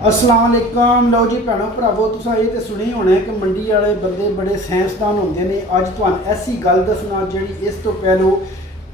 अस्सलाम वालेकुम। लो जी भैनों भरावो, तुसां ये तो सुनी होना है कि मंडी वाले बंदे बड़े साइंसदान होंगे ने। अज तुहानूं ऐसी गल दसना जिहड़ी इस तो पहलों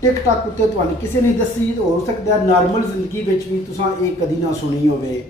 टिकटॉक उत्ते तुहानूं किसी ने दसी, हो सकता है नॉर्मल जिंदगी विच भी तुसां ये कदी ना सुनी होवे।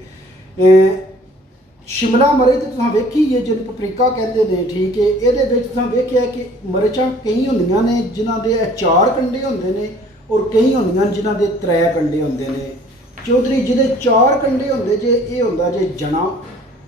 शिमला मिर्च तो तुसां वेखी है, जिन पपरीका कहते हैं, ठीक है। ये तुसां वेखिया कि मिर्चां कई होंदियां ने जिन्हां दे 4 कंडे होंदे ने और कई होंदियां जिन्हां दे 3 कंडे होंदे ने। चौधरी जिहदे 4 कंडे होंदे जे, ये होंदा जे जना,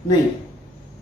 नहीं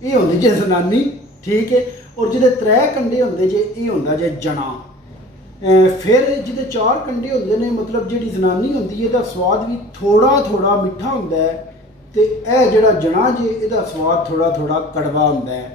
ये होंदी जे जनानी, ठीक है। और जिहदे 3 कंडे होंदे जे, ये होंदा जे जना। फिर जिहदे 4 कंडे होंदे ने, मतलब जिहड़ी जनानी होंदी है, इहदा स्वाद भी थोड़ा थोड़ा मिठा होंदा है, ते यह जिहड़ा जना जे, इहदा स्वाद थोड़ा थोड़ा कड़वा होंदा है।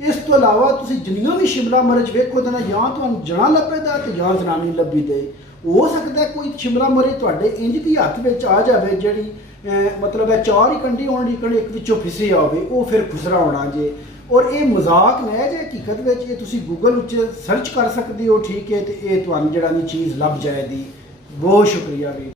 इस तो इलावा तुसीं जिन्नियां भी शिमला मिर्च वेखो तो ना या तुहानूं जना लभेगा ते या जनानी लभी दे। हो सकता है कोई शिमला मिर्च तुहाडे इंज दी हत्थ विच आ जाए जिहड़ी मतलब है 4 ही कंडी होण दी, एक विचों फिसी आवे, वो फिर खुसरा होना जे। और ये मजाक नै जे, हकीकत विच ये तुसीं गूगल विच सर्च कर सकते हो, ठीक है। तो ये तुहानूं जिहड़ा चीज़ लभ जाएगी। बहुत शुक्रिया भी।